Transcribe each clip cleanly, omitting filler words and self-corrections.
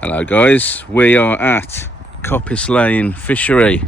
Hello guys, we are at Coppice Lane Fishery.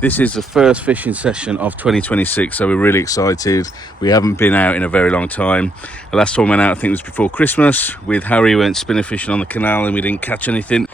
This is the first fishing session of 2026, so we're really excited. We haven't been out in a very long time. The last time we went out I think it was before Christmas. With Harry we went spinner fishing on the canal and we didn't catch anything.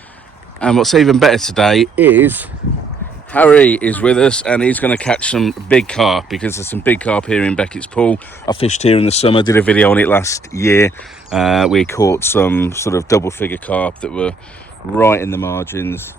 And what's even better today is Harry is with us and he's going to catch some big carp, because there's some big carp here in Beckett's Pool. I fished here in the summer, did a video on it last year. We caught some sort of double figure carp that were right in the margins,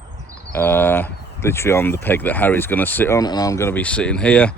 literally on the peg that Harry's going to sit on, and I'm going to be sitting here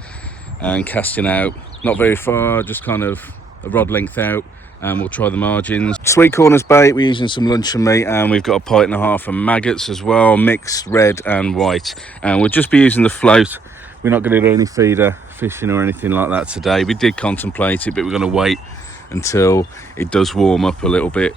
and casting out not very far, just kind of a rod length out, and we'll try the margins. Sweet corners bait, we're using some luncheon meat, and we've got a pint and a half of maggots as well, mixed red and white, and we'll just be using the float. We're not going to do any feeder fishing or anything like that today. We did contemplate it, but we're going to wait until it does warm up a little bit,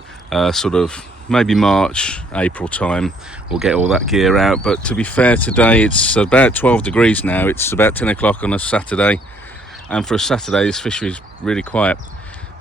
sort of maybe March, April time. We'll get all that gear out. But to be fair, today it's about 12 degrees now. It's about 10 o'clock on a Saturday, and for a Saturday this fishery is really quiet.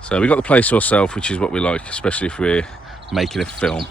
So we got the place to ourselves, which is what we like, especially if we're making a film.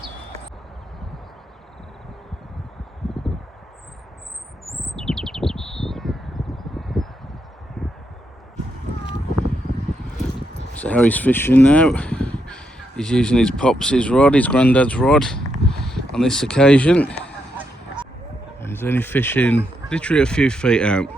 So Harry's fishing now. He's using his Pops' rod, his granddad's rod, on this occasion. He's only fishing literally a few feet out.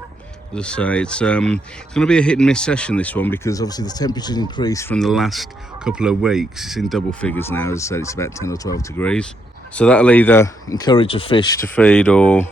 As I say, it's going to be a hit and miss session, this one, because obviously the temperature's increased from the last couple of weeks. It's in double figures now. As I said, it's about 10 or 12 degrees. So that'll either encourage a fish to feed or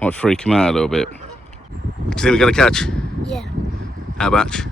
might freak him out a little bit. Do you think we're going to catch? Yeah. How much?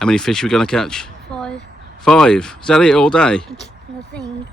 How many fish are we going to catch? 5. 5? Is that it all day? I think.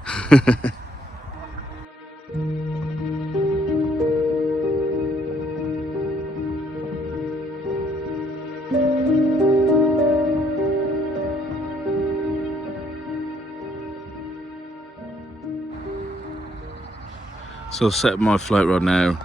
So I've set up my float rod now,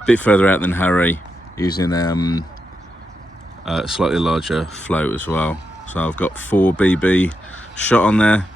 a bit further out than Harry, using a slightly larger float as well. So I've got 4 BB shot on there,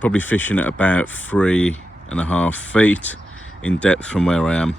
probably fishing at about 3.5 feet in depth from where I am,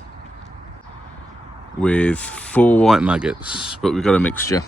with 4 white maggots, but we've got a mixture.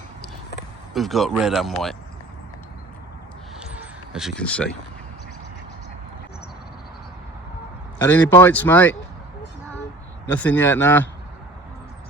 We've got red and white, as you can see. Had any bites, mate? No. Nothing yet, nah?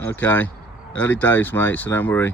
Okay. Early days, mate, so don't worry.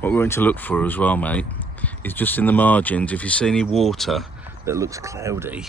What we're going to look for as well, mate, is just in the margins. If you see any water that looks cloudy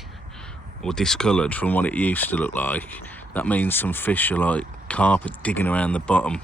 or discoloured from what it used to look like, that means some fish are like carp are digging around the bottom,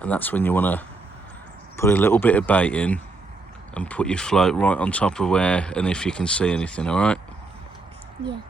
and that's when you want to put a little bit of bait in and put your float right on top of where, and if you can see anything. All right? Yeah.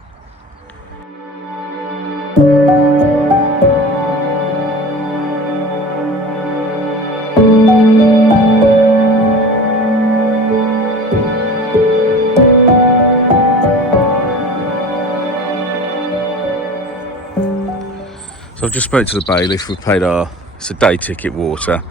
So I've just spoke to the bailiff. We've paid it's a day ticket water,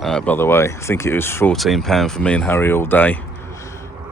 by the way. I think it was £14 for me and Harry all day.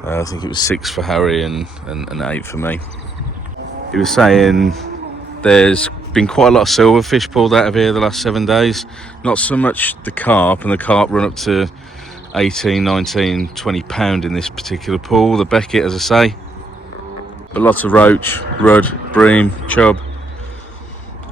I think it was 6 for Harry and 8 for me. He was saying there's been quite a lot of silverfish pulled out of here the last 7 days. Not so much the carp, and the carp run up to 18, 19, 20 pound in this particular pool, the Beckett, as I say. But lots of roach, rudd, bream, chub.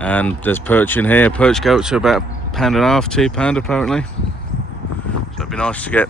And there's perch in here. Perch go up to about £1.50, £2 apparently. So it'd be nice to get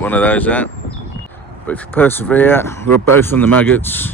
one of those out. But if you persevere, we're both on the maggots.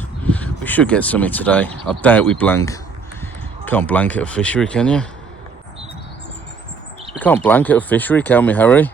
We should get something today. I doubt we blank. Can't blank at a fishery, can you? We can't blank at a fishery, can we, Harry?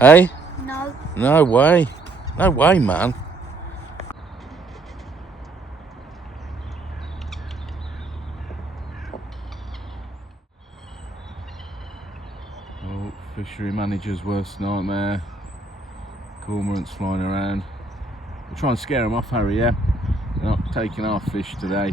Hey? No. No way. No way, man. Oh, fishery manager's worst nightmare. Cormorants flying around. We'll try and scare them off, Harry, yeah? They're not taking our fish today.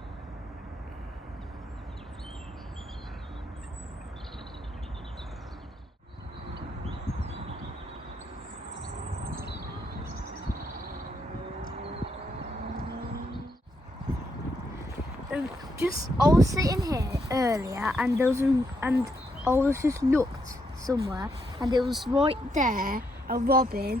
I was sitting here earlier, and and I was just looked somewhere, and it was right there. A robin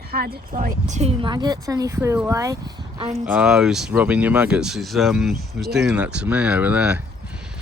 had like 2 maggots, and he flew away. And oh, he's robbing your maggots. He's doing that to me over there.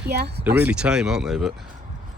Yeah, They're really tame, aren't they? But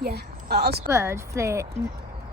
yeah, a bird flew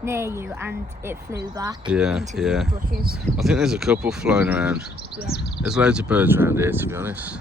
near you, and it flew back into yeah. the bushes. I think there's a couple flying around. Yeah, There's loads of birds around here, to be honest.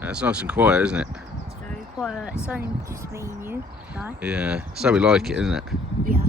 It's nice and quiet, isn't it? it's very quiet. It's only just me and you, right? Yeah, so we like it, isn't it? Yeah.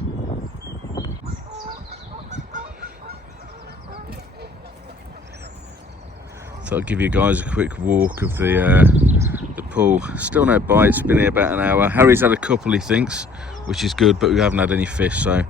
So I'll give you guys a quick walk of the pool. Still no bites, been here about an hour. Harry's had a couple, he thinks, which is good, but we haven't had any fish, so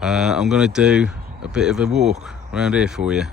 I'm going to do a bit of a walk around here for you.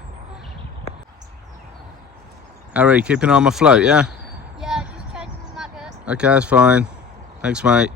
Harry, keep an eye on my float, yeah? Yeah, just changing the maggot. Okay, that's fine. Thanks, mate.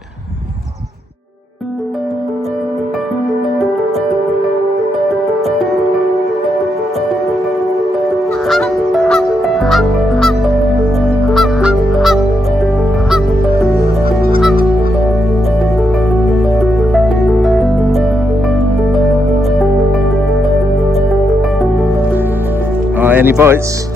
Alright, any bites? Just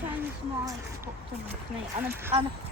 trying to smile, put some with me,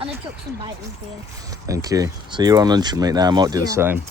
and I took some bite with you. Thank you. So you're on lunch with me now, I might do the same.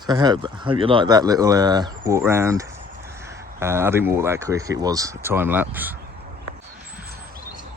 So I hope you like that little walk round. I didn't walk that quick, it was a time lapse.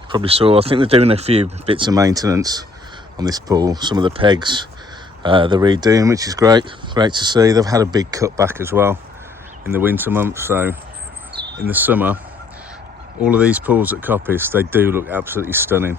Probably saw, I think they're doing a few bits of maintenance on this pool. Some of the pegs they're redoing, which is great to see. They've had a big cut back as well in the winter months, so in the summer all of these pools at Coppice, they do look absolutely stunning.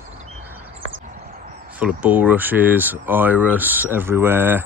Full of bulrushes, iris everywhere.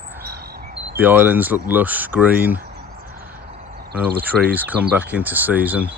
The islands look lush green when all the trees come back into season,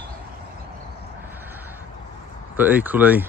but equally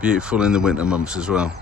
beautiful in the winter months as well.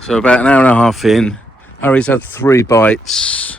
So about an hour and a half in, Harry's had 3 bites,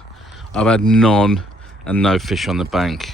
I've had none, and no fish on the bank.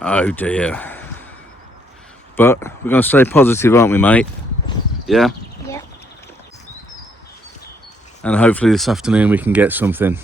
Oh dear. But we're going to stay positive, aren't we, mate? Yeah? Yeah. And hopefully this afternoon we can get something.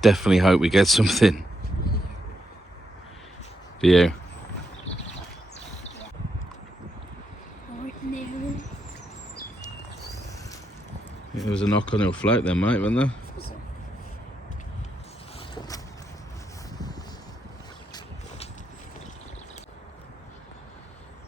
Definitely hope we get something. Do you? There was a knock on your float then, mate, wasn't there?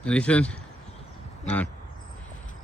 Anything? No.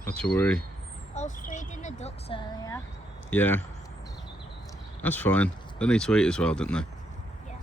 Not to worry. I was feeding the ducks earlier. Yeah. That's fine. They need to eat as well, don't they? Yeah.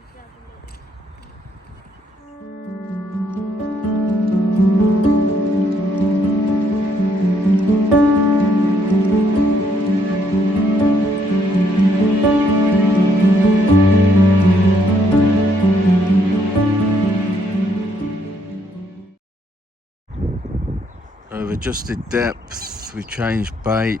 We've adjusted depth, we've changed bait,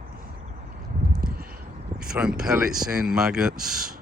we've thrown pellets in, maggots,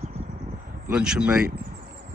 luncheon meat.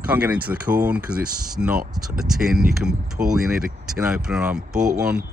Can't get into the corn because it's not a tin you can pull, you need a tin opener. I haven't bought one.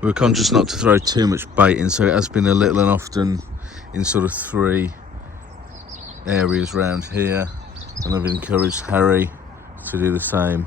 We were conscious not to throw too much bait in, so it has been a little and often in sort of 3 areas around here, and I've encouraged Harry to do the same.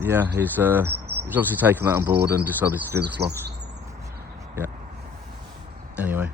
Yeah, he's obviously taken that on board and decided to do the floss. Yeah. Anyway.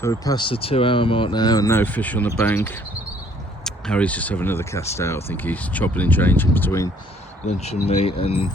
So we passed the 2-hour mark now and no fish on the bank. Harry's just having another cast out. I think he's chopping and changing between luncheon meat and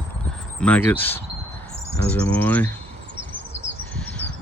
maggots, as am I.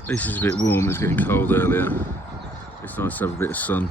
At least it's a bit warm, it's getting cold earlier. It's nice to have a bit of sun.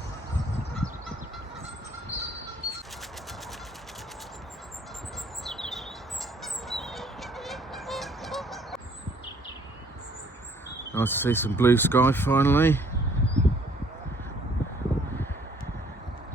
Nice to see some blue sky finally.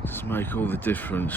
Just make all the difference.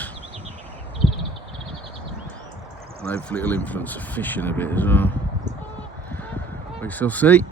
And hopefully it'll influence the fishing a bit as well. We shall see.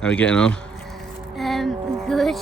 How are we getting on? Good.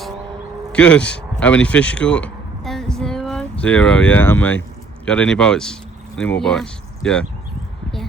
Good. How many fish you caught? 0. 0, yeah, and me. You had any bites? Any more Yeah. bites? Yeah. Yeah.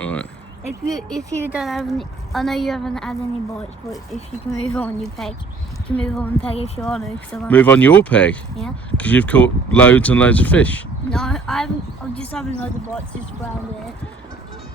Alright. If you don't have any, I know you haven't had any bites, but if you can move on your peg, you can move on and peg if you want to. Move on your peg? Yeah. Because you've caught loads and loads of fish. No, I haven't. I'm just having loads of bites just around here.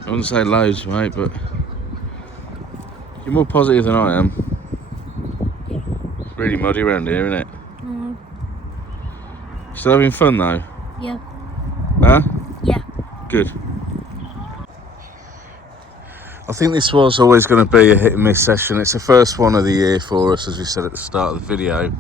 I wouldn't say loads, mate, but you're more positive than I am. Yeah. Really muddy around here, isn't it? Mm. Still having fun though? Yeah. Huh? Yeah. Good. I think this was always going to be a hit and miss session. It's the first one of the year for us, as we said at the start of the video.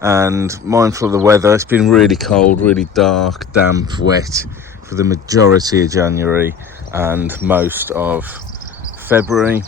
And mindful of the weather, it's been really cold, really dark, damp, wet for the majority of January and most of February.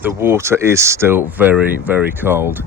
The water is still very, very cold.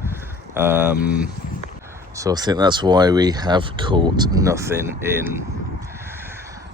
So I think that's why we have caught nothing in,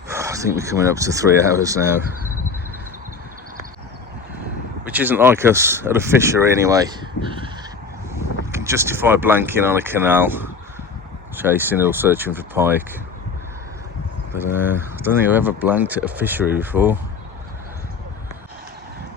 I think we're coming up to 3 hours now. Which isn't like us at a fishery anyway. You can justify blanking on a canal, chasing or searching for pike. But I don't think I've ever blanked at a fishery before.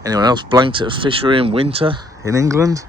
Anyone else blanked at a fishery in winter in England?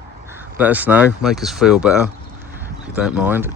Let us know, make us feel better, if you don't mind.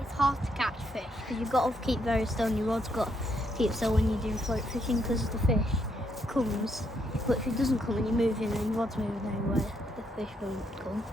It's hard to catch fish because you've got to keep very still and your rod's got to keep still when you're doing float fishing because the fish comes, but if it doesn't come and you're moving and your rod's moving anywhere, the fish won't come.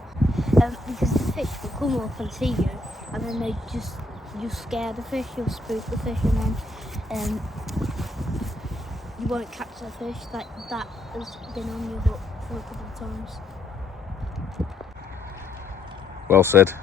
Because the fish will come up and see you and then you scare the fish, you'll spook the fish and then you won't catch the fish. That has been on your hook for a couple of times. Well said,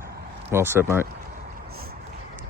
mate.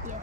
Yeah.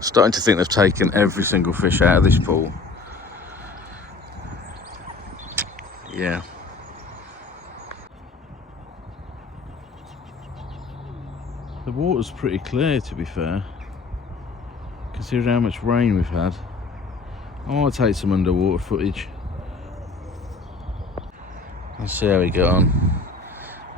Starting to think they've taken every single fish out of this pool. Yeah. The water's pretty clear, to be fair, considering how much rain we've had. I want to take some underwater footage. Let's see how we get on.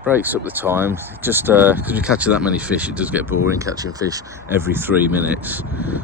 Breaks up the time, just because we're catching that many fish, it does get boring catching fish every 3 minutes.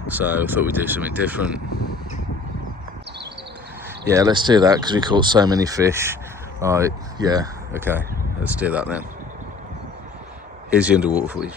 So I thought we'd do something different. Yeah, let's do that because we caught so many fish. Right, yeah, okay, let's do that then. Here's the underwater footage.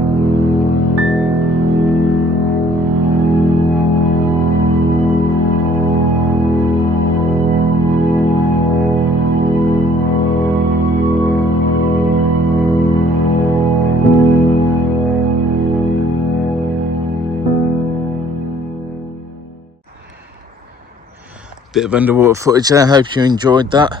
Bit of underwater footage there, hope you enjoyed that.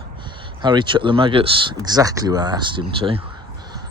Harry chucked the maggots exactly where I asked him to,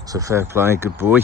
so fair play, good boy.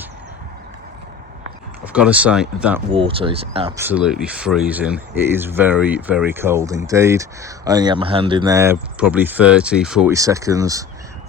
I've got to say, that water is absolutely freezing. It is very, very cold indeed. I only had my hand in there probably 30-40 seconds.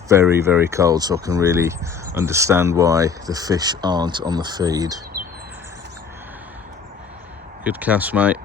Very, very cold, so I can really understand why the fish aren't on the feed. Good cast, mate.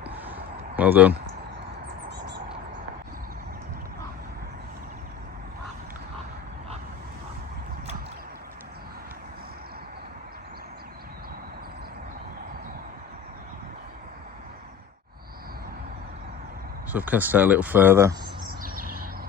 Well done. So I've cast out a little further,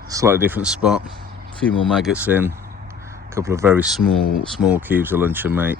slightly different spot, a few more maggots in, a couple of very small cubes of luncheon meat.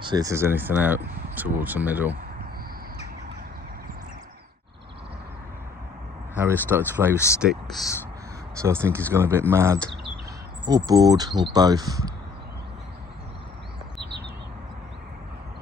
See if there's anything out towards the middle. Harry's started to play with sticks, so I think he's gone a bit mad, or bored, or both.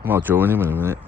I might join him in a minute.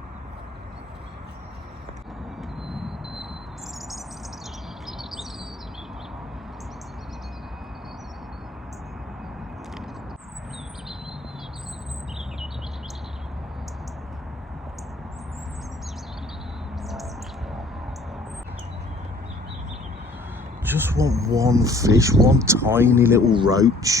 Just want one fish, one tiny little roach,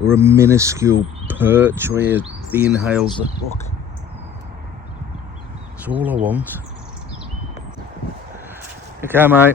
or a minuscule perch where he inhales the hook. That's all I want. Okay, mate.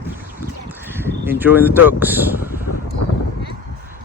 Enjoying the ducks?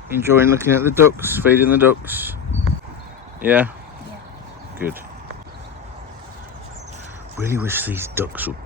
Enjoying looking at the ducks, feeding the ducks? Yeah? Yeah. Good. Really wish these ducks would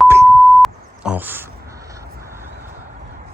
off.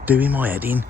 Doing my head in.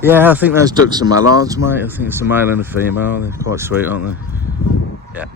Yeah, I think those ducks are mallards, mate. I think it's a male and a female. They're quite sweet, aren't they? Yeah.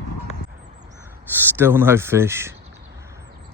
Still no fish.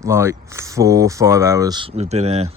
Like 4 or 5 hours we've been here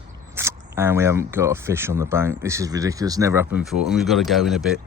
and we haven't got a fish on the bank. This is ridiculous. Never happened before, and we've got to go in a bit.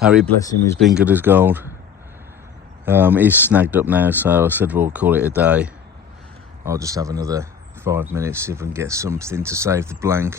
Harry, bless him, he's been good as gold. He's snagged up now, so I said we'll call it a day. I'll just have another 5 minutes, see if I can get something to save the blank.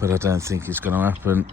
But I don't think it's going to happen.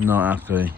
Not happy.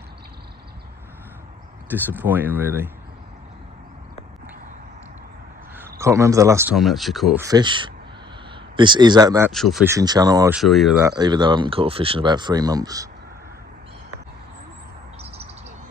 Disappointing, really. Can't remember the last time I actually caught a fish. This is an actual fishing channel, I'll assure you of that, even though I haven't caught a fish in about 3 months.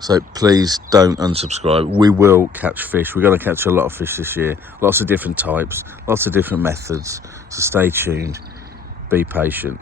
So please don't unsubscribe. We will catch fish. We're going to catch a lot of fish this year. Lots of different types, lots of different methods. So stay tuned, be patient,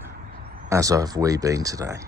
as have we been today.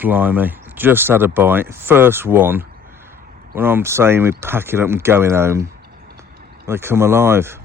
Blimey, just had a bite. First one. When I'm saying we're packing up and going home, they come alive.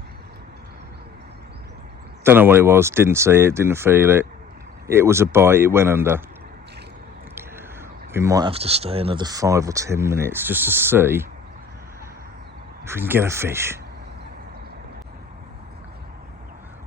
Don't know what it was, didn't see it, didn't feel it. It was a bite, it went under. We might have to stay another 5 or 10 minutes just to see if we can get a fish.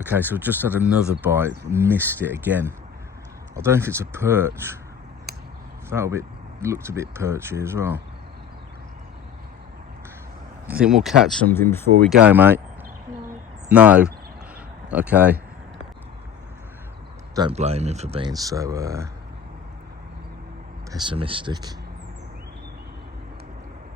Okay, so we've just had another bite, missed it again. I don't know if it's a perch. Looked a bit perchy as well. I think we'll catch something before we go, mate. No? Okay. Don't blame him for being so pessimistic.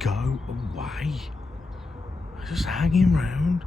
Go away. I'm just hanging round.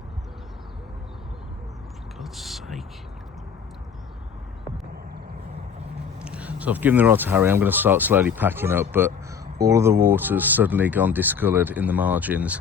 For God's sake. So I've given the rod to Harry. I'm going to start slowly packing up, but all of the water's suddenly gone discoloured in the margins,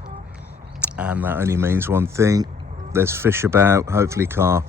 and that only means one thing. There's fish about, hopefully carp.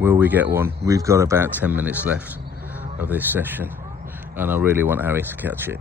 Will we get one? We've got about 10 minutes left of this session, and I really want Harry to catch it.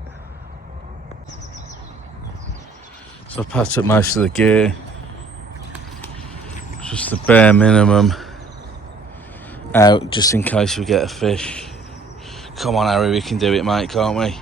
So I've packed up most of the gear, just the bare minimum out, just in case we get a fish. Come on, Harry, we can do it, mate, can't we?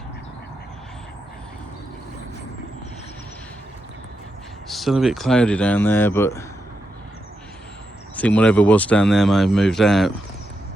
Still a bit cloudy down there, but I think whatever was down there may have moved out,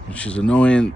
which is annoying.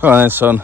All right then, son.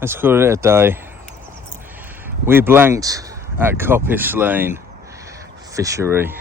Let's call it a day. We blanked at Coppice Lane Fishery.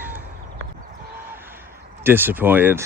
Disappointed.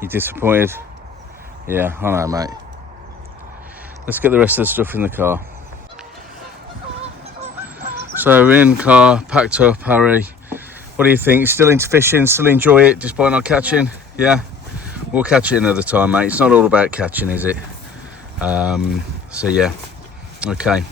You disappointed? Yeah, I know, mate. Let's get the rest of the stuff in the car. So we're in the car, packed up, Harry. What do you think? Still into fishing? Still enjoy it despite not catching? Yeah? We'll catch it another time, mate. It's not all about catching, is it? So yeah. Okay.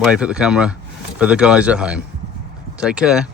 Wave at the camera for the guys at home. Take care.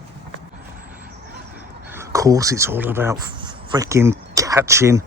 Of course, it's all about freaking catching.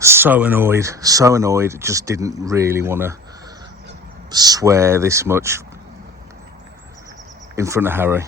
So annoyed. Just didn't really want to swear this much in front of Harry.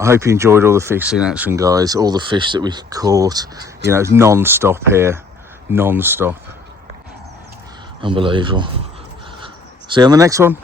I hope you enjoyed all the fishing action, guys. All the fish that we caught. You know, it's non-stop here. Non-stop. Unbelievable. See you on the next one.